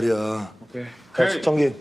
말이야. 오케이. 자, 측정기.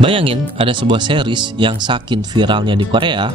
Bayangin ada sebuah series yang saking viralnya di Korea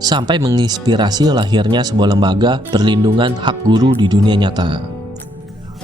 sampai menginspirasi lahirnya sebuah lembaga perlindungan hak guru di dunia nyata.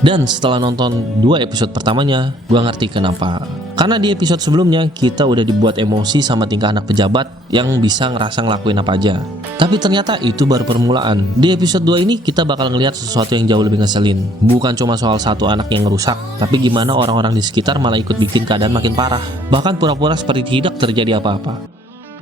Dan setelah nonton 2 episode pertamanya, gua ngerti kenapa. Karena di episode sebelumnya kita udah dibuat emosi sama tingkah anak pejabat yang bisa ngerasa ngelakuin apa aja. Tapi ternyata itu baru permulaan. Di episode 2 ini kita bakal ngelihat sesuatu yang jauh lebih ngeselin. Bukan cuma soal satu anak yang ngerusak, tapi gimana orang-orang di sekitar malah ikut bikin keadaan makin parah. Bahkan pura-pura seperti tidak terjadi apa-apa.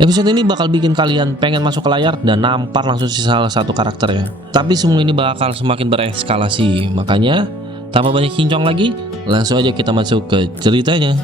Episode ini bakal bikin kalian pengen masuk ke layar dan nampar langsung si salah satu karakternya. Tapi semua ini bakal semakin bereskalasi. Makanya tanpa banyak kincong lagi, langsung aja kita masuk ke ceritanya.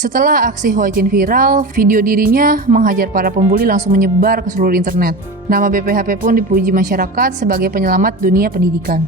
Setelah aksi Hwa Jin viral, video dirinya menghajar para pembuli langsung menyebar ke seluruh internet. Nama BPHP pun dipuji masyarakat sebagai penyelamat dunia pendidikan.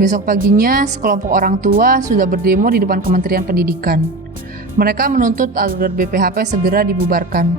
Besok paginya, sekelompok orang tua sudah berdemo di depan Kementerian Pendidikan. Mereka menuntut agar BPHP segera dibubarkan.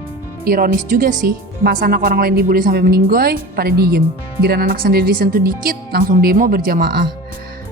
Ironis juga sih, pas anak orang lain dibully sampai meninggoy, pada diem. Giliran anak sendiri disentuh dikit, langsung demo berjamaah.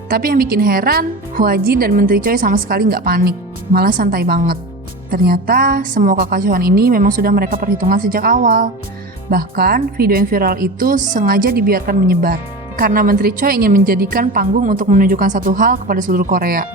Tapi yang bikin heran, Hwa Jin dan Menteri Choi sama sekali nggak panik, malah santai banget. Ternyata semua kekacauan ini memang sudah mereka perhitungkan sejak awal. Bahkan video yang viral itu sengaja dibiarkan menyebar, karena Menteri Choi ingin menjadikan panggung untuk menunjukkan satu hal kepada seluruh Korea,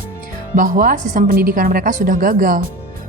bahwa sistem pendidikan mereka sudah gagal.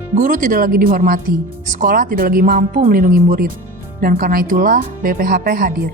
Guru tidak lagi dihormati, sekolah tidak lagi mampu melindungi murid, dan karena itulah BPHP hadir.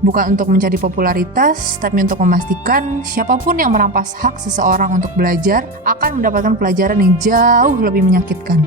Bukan untuk mencari popularitas, tapi untuk memastikan siapapun yang merampas hak seseorang untuk belajar akan mendapatkan pelajaran yang jauh lebih menyakitkan.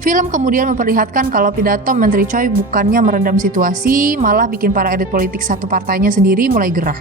Film kemudian memperlihatkan kalau pidato Menteri Choi bukannya meredam situasi, malah bikin para elit politik satu partainya sendiri mulai gerah.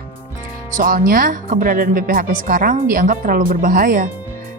Soalnya, keberadaan BPHP sekarang dianggap terlalu berbahaya.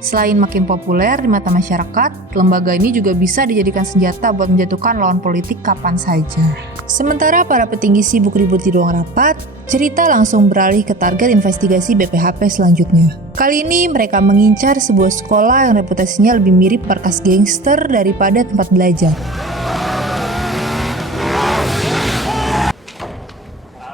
Selain makin populer di mata masyarakat, lembaga ini juga bisa dijadikan senjata buat menjatuhkan lawan politik kapan saja. Sementara para petinggi sibuk ribut di ruang rapat, cerita langsung beralih ke target investigasi BPHP selanjutnya. Kali ini mereka mengincar sebuah sekolah yang reputasinya lebih mirip markas gangster daripada tempat belajar.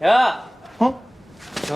야! 어?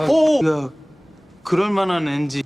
오! 야, 그럴 만한 NG.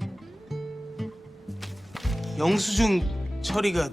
영수증 처리가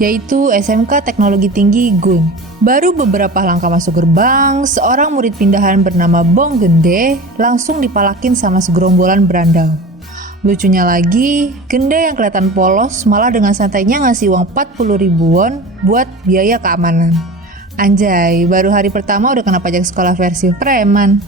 Yaitu SMK Teknologi Tinggi GUN. Baru beberapa langkah masuk gerbang, seorang murid pindahan bernama Bong Gende langsung dipalakin sama segerombolan berandal. Lucunya lagi, Gende yang kelihatan polos malah dengan santainya ngasih uang 40.000 won buat biaya keamanan. Anjay, baru hari pertama udah kena pajak sekolah versi preman.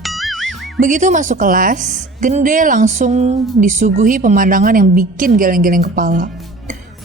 Begitu masuk kelas, Gende langsung disuguhi pemandangan yang bikin geleng-geleng kepala.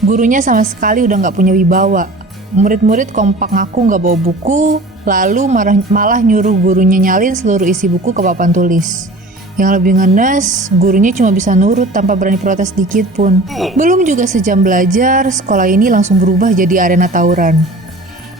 Gurunya sama sekali udah gak punya wibawa. Murid-murid kompak ngaku gak bawa buku, lalu malah nyuruh gurunya nyalin seluruh isi buku ke papan tulis. Yang lebih ngenes, gurunya cuma bisa nurut tanpa berani protes dikit pun. Belum juga sejam belajar, sekolah ini langsung berubah jadi arena tawuran.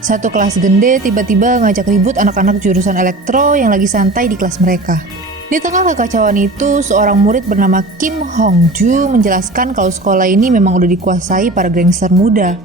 Satu kelas Gende tiba-tiba ngajak ribut anak-anak jurusan elektro yang lagi santai di kelas mereka. Di tengah kekacauan itu, seorang murid bernama Kim Hong-ju menjelaskan kalau sekolah ini memang udah dikuasai para gangster muda.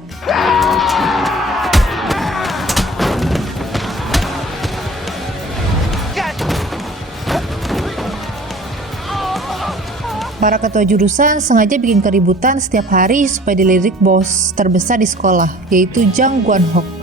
Para ketua jurusan sengaja bikin keributan setiap hari supaya dilirik bos terbesar di sekolah, yaitu Jang Gwan-hok.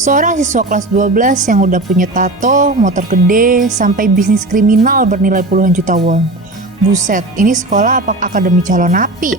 Seorang siswa kelas 12 yang udah punya tato, motor gede, sampai bisnis kriminal bernilai puluhan juta won. Buset, ini sekolah apa akademi calon napi?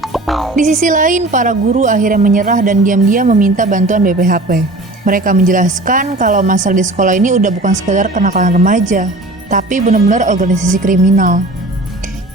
Di sisi lain, para guru akhirnya menyerah dan diam-diam meminta bantuan BPHP. Mereka menjelaskan kalau masalah di sekolah ini udah bukan sekedar kenakalan remaja, tapi benar-benar organisasi kriminal.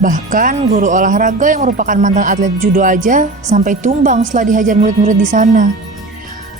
Bahkan guru olahraga yang merupakan mantan atlet judo aja sampai tumbang setelah dihajar murid-murid di sana.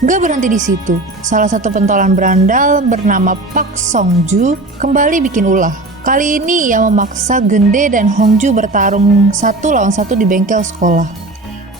Gak berhenti di situ, salah satu pentolan berandal bernama Pak Song-ju kembali bikin ulah. Kali ini ia memaksa Gende dan Hongju bertarung 1 lawan 1 di bengkel sekolah.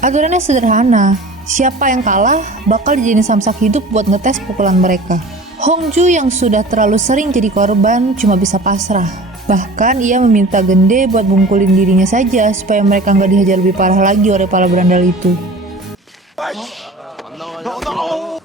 Aturannya sederhana, siapa yang kalah bakal dijadiin samsak hidup buat ngetes pukulan mereka. Hongju yang sudah terlalu sering jadi korban cuma bisa pasrah. Bahkan ia meminta Gende buat bungkulin dirinya saja supaya mereka nggak dihajar lebih parah lagi oleh para berandal itu.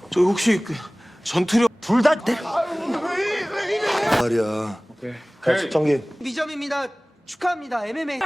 저 혹시 그 전투력 둘다 말이야. 측정기. 미점입니다. 축하합니다. MMA.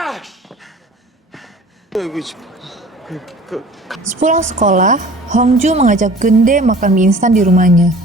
Sepulang sekolah, Hongju mengajak Gende makan mie instan di rumahnya.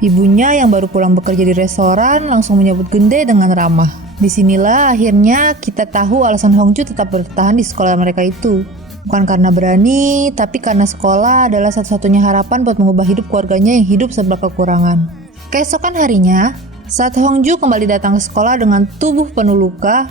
Ibunya yang baru pulang bekerja di restoran langsung menyambut Gende dengan ramah. Disinilah akhirnya kita tahu alasan Hongju tetap bertahan di sekolah mereka itu. Bukan karena berani, tapi karena sekolah adalah satu-satunya harapan buat mengubah hidup keluarganya yang hidup serba kekurangan. Keesokan harinya, saat Hongju kembali datang ke sekolah dengan tubuh penuh luka,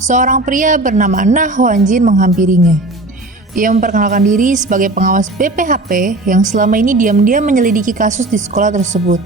seorang pria bernama Na Hwanjin menghampirinya. Ia memperkenalkan diri sebagai pengawas BPHP yang selama ini diam-diam menyelidiki kasus di sekolah tersebut.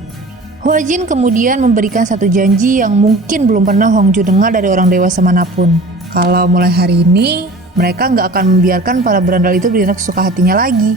Hwanjin kemudian memberikan satu janji yang mungkin belum pernah Hongju dengar dari orang dewasa manapun. Kalau mulai hari ini, mereka nggak akan membiarkan para berandal itu bertindak sesuka hatinya lagi.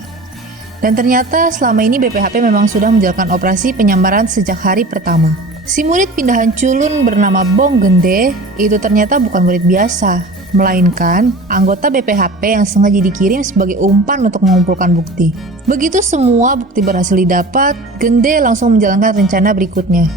Dan ternyata selama ini BPHP memang sudah menjalankan operasi penyamaran sejak hari pertama. Si murid pindahan culun bernama Bong Gende itu ternyata bukan murid biasa, melainkan anggota BPHP yang sengaja dikirim sebagai umpan untuk mengumpulkan bukti. Begitu semua bukti berhasil didapat, Gende langsung menjalankan rencana berikutnya.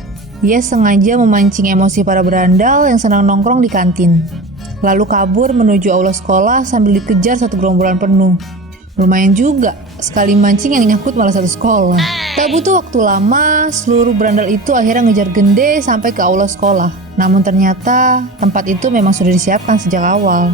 Ia sengaja memancing emosi para berandal yang senang nongkrong di kantin, lalu kabur menuju aula sekolah sambil dikejar satu gerombolan penuh. Lumayan juga, sekali mancing yang nyangkut malah satu sekolah. Tak butuh waktu lama, seluruh berandal itu akhirnya ngejar Gende sampai ke aula sekolah. Namun ternyata tempat itu memang sudah disiapkan sejak awal.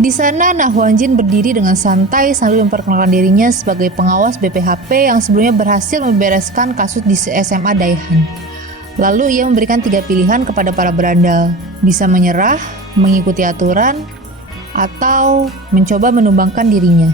Di sana Na Hwanjin berdiri dengan santai sambil memperkenalkan dirinya sebagai pengawas BPHP yang sebelumnya berhasil membereskan kasus di SMA Daihan. Lalu ia memberikan 3 pilihan kepada para berandal, bisa menyerah, mengikuti aturan, atau mencoba menumbangkan dirinya.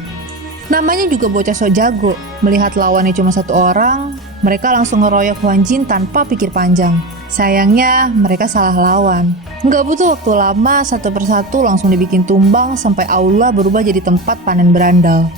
Namanya juga bocah sok jago, melihat lawannya cuma satu orang, mereka langsung ngeroyok Hwanjin tanpa pikir panjang. Sayangnya mereka salah lawan. Nggak butuh waktu lama, satu persatu langsung dibikin tumbang sampai aula berubah jadi tempat panen berandal.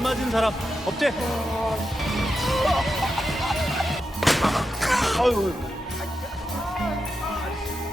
맞은 사람 없지?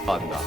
한다.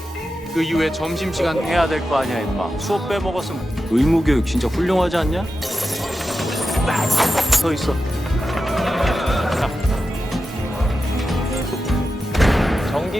그 이후에 점심시간 해야 될 거 아니야, 임마. 수업 빼먹었으면 의무교육 진짜 훌륭하지 않냐? 서 있어.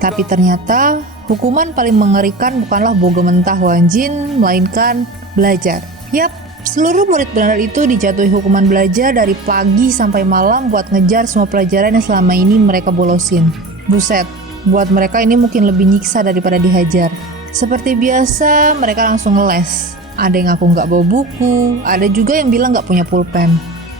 Tapi ternyata hukuman paling mengerikan bukanlah boga mentah Hwanjin, melainkan belajar. Yap, seluruh murid berandal itu dijatuhi hukuman belajar dari pagi sampai malam buat ngejar semua pelajaran yang selama ini mereka bolosin. Buset, buat mereka ini mungkin lebih nyiksa daripada dihajar. Seperti biasa, mereka langsung ngeles. Ada yang ngaku nggak bawa buku, ada juga yang bilang nggak punya pulpen.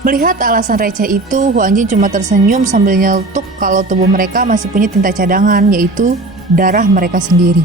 Melihat alasan receh itu, Hwanjin cuma tersenyum sambil nyeletuk kalau tubuh mereka masih punya tinta cadangan, yaitu darah mereka sendiri.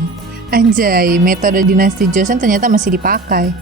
Anjay, metode dinasti Joseon ternyata masih dipakai.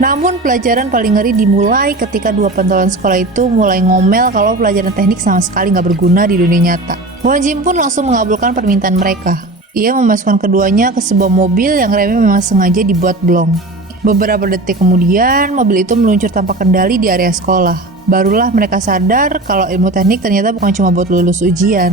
Namun pelajaran paling ngeri dimulai ketika dua pentolan sekolah itu mulai ngomel kalau pelajaran teknik sama sekali nggak berguna di dunia nyata. Hwanjin pun langsung mengabulkan permintaan mereka. Ia memasukkan keduanya ke sebuah mobil yang remnya memang sengaja dibuat blong. Beberapa detik kemudian, mobil itu meluncur tanpa kendali di area sekolah. Barulah mereka sadar kalau ilmu teknik ternyata bukan cuma buat lulus ujian.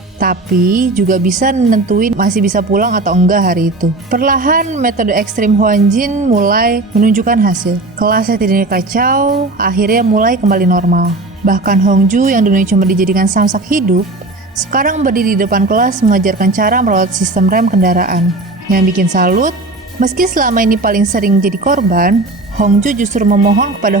Tapi juga bisa nentuin masih bisa pulang atau enggak hari itu. Perlahan metode ekstrim Hwanjin mulai menunjukkan hasil. Kelasnya tidak kacau, akhirnya mulai kembali normal. Bahkan Hongju yang dulunya cuma dijadikan samsak hidup, sekarang berdiri di depan kelas mengajarkan cara merawat sistem rem kendaraan. Yang bikin salut, meski selama ini paling sering jadi korban, Hongju justru memohon kepada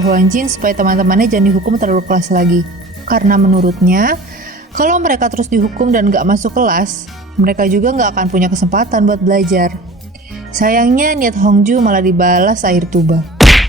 Hwanjin supaya teman-temannya jangan dihukum terlalu keras lagi. Karena menurutnya, kalau mereka terus dihukum dan gak masuk kelas, mereka juga gak akan punya kesempatan buat belajar. Sayangnya niat Hongju malah dibalas air tuba.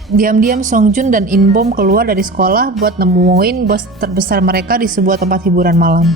Diam-diam Songjun dan Inbom keluar dari sekolah buat nemuin bos terbesar mereka di sebuah tempat hiburan malam.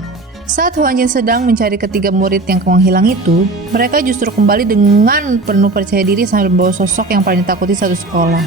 Saat Hwanjin sedang mencari ketiga murid yang menghilang itu, mereka justru kembali dengan penuh percaya diri sambil membawa sosok yang paling ditakuti satu sekolah.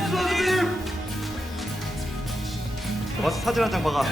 와서 사진 한 장 박아.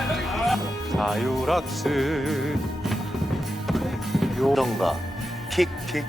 자유락스 요런가 킥킥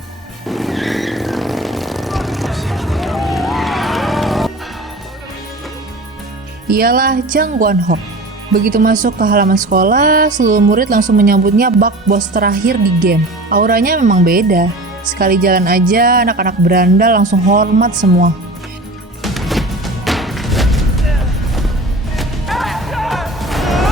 ialah Jang Gwon-hok. Begitu masuk ke halaman sekolah, seluruh murid langsung menyambutnya bak bos terakhir di game. Auranya memang beda. Sekali jalan aja, anak-anak berandal langsung hormat semua.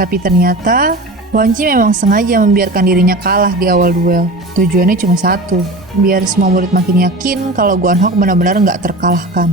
Tapi ternyata Hwan Ji memang sengaja membiarkan dirinya kalah di awal duel. Tujuannya cuma satu, biar semua murid makin yakin kalau Gwon-hok benar-benar nggak terkalahkan.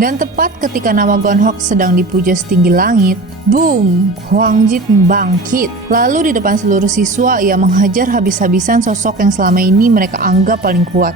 Dan tepat ketika nama Gwon-hok sedang dipuja setinggi langit, boom, Hwang Ji bangkit. Lalu di depan seluruh siswa ia menghajar habis-habisan sosok yang selama ini mereka anggap paling kuat.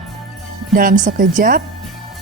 Dalam sekejap,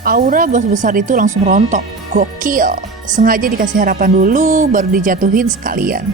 aura bos besar itu langsung rontok. Gokil, sengaja dikasih harapan dulu baru dijatuhin sekalian.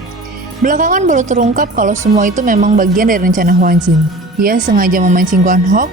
Belakangan baru terungkap kalau semua itu memang bagian dari rencana Hwan Ji. Ia sengaja memancing Gwon-hok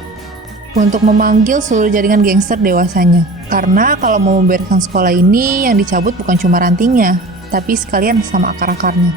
untuk memanggil seluruh jaringan gangster dewasanya. Karena kalau mau membereskan sekolah ini, yang dicabut bukan cuma rantingnya, tapi sekalian sama akar-akarnya.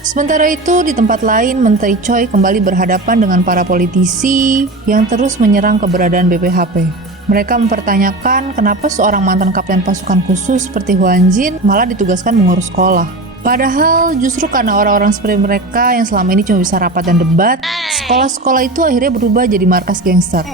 Sementara itu, di tempat lain, Menteri Choi kembali berhadapan dengan para politisi yang terus menyerang keberadaan BPHP. Mereka mempertanyakan kenapa seorang mantan kapten pasukan khusus seperti Hwan Ji malah ditugaskan mengurus sekolah. Padahal justru karena orang-orang seperti mereka yang selama ini cuma bisa rapat dan debat, sekolah-sekolah itu akhirnya berubah jadi markas gangster.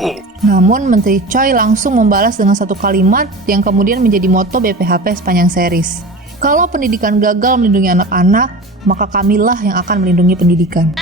Namun Menteri Choi langsung membalas dengan satu kalimat yang kemudian menjadi moto BPHP sepanjang series. Kalau pendidikan gagal melindungi anak-anak, maka kamilah yang akan melindungi pendidikan.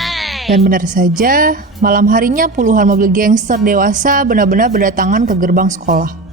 Dan benar saja, malam harinya puluhan mobil gangster dewasa benar-benar berdatangan ke gerbang sekolah.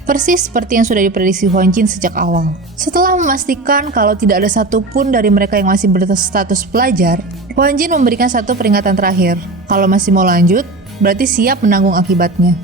Persis seperti yang sudah diprediksi Hwan Ji sejak awal. Setelah memastikan kalau tidak ada satupun dari mereka yang masih berstatus pelajar, Hwan Ji memberikan satu peringatan terakhir. Kalau masih mau lanjut, berarti siap menanggung akibatnya.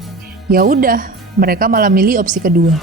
Ya udah, mereka malah milih opsi kedua.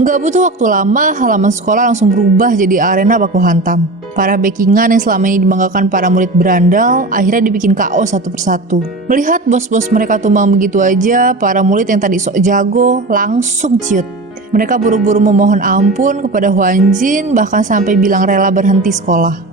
Nggak butuh waktu lama, halaman sekolah langsung berubah jadi arena baku hantam. Para backingan yang selama ini dibanggakan para murid berandal akhirnya dibikin KO satu persatu. Melihat bos-bos mereka tumbang begitu aja, para murid yang tadi sok jago langsung ciut. Mereka buru-buru memohon ampun kepada Hwan Ji, bahkan sampai bilang rela berhenti sekolah.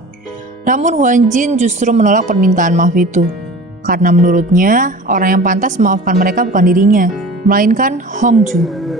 Namun Hwan Ji justru menolak permintaan maaf itu. Karena menurutnya, orang yang pantas memaafkan mereka bukan dirinya, melainkan Hongju.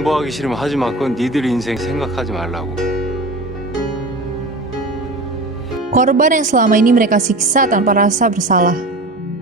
공부하기 싫으면 하지 마. 그건 니들 인생 생각하지 말라고. Korban yang selama ini mereka siksa tanpa rasa bersalah.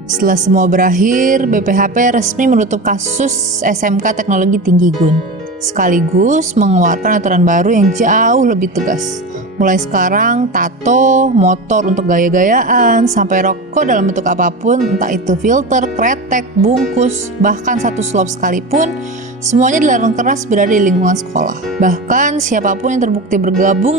Setelah semua berakhir, BPHP resmi menutup kasus SMK Teknologi Tinggi Gun, sekaligus mengeluarkan aturan baru yang jauh lebih tegas. Mulai sekarang, tato, motor untuk gaya-gayaan, sampai rokok dalam bentuk apapun, entah itu filter, kretek, bungkus, bahkan satu slop sekalipun, semuanya dilarang keras berada di lingkungan sekolah. Bahkan siapapun yang terbukti bergabung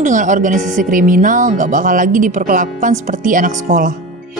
dengan organisasi kriminal nggak bakal lagi diperlakukan seperti anak sekolah,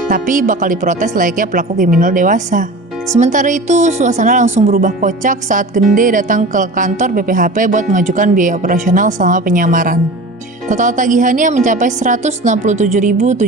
tapi bakal diprotes layaknya pelaku kriminal dewasa. Sementara itu, suasana langsung berubah kocak saat Gende datang ke kantor BPHP buat mengajukan biaya operasional selama penyamaran. Total tagihannya mencapai 167.700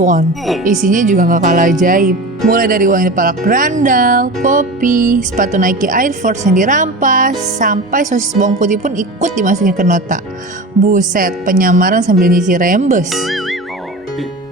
won. Isinya juga gak kalah ajaib. Mulai dari uang yang dipalak berandal, kopi, sepatu Nike Air Force yang dirampas, sampai sosis bawang putih pun ikut dimasukin ke nota. Buset, penyamaran sambil nyicil rembes.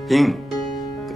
빙,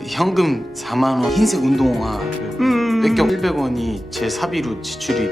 현금 4만 원 흰색 운동화를 뺏겨 700원이 제 사비로 지출이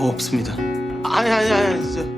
없습니다. 아니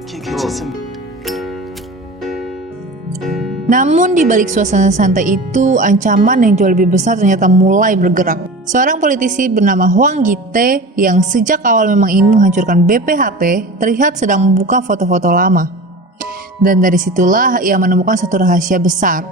괜찮습니다. Namun di balik suasana santai itu, ancaman yang jauh lebih besar ternyata mulai bergerak. Seorang politisi bernama Hwang Gi-tae yang sejak awal memang ingin menghancurkan BPHP terlihat sedang membuka foto-foto lama. Dan dari situlah ia menemukan satu rahasia besar.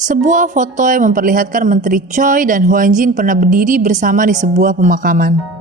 Sebuah foto yang memperlihatkan Menteri Choi dan Hwan Ji pernah berdiri bersama di sebuah pemakaman.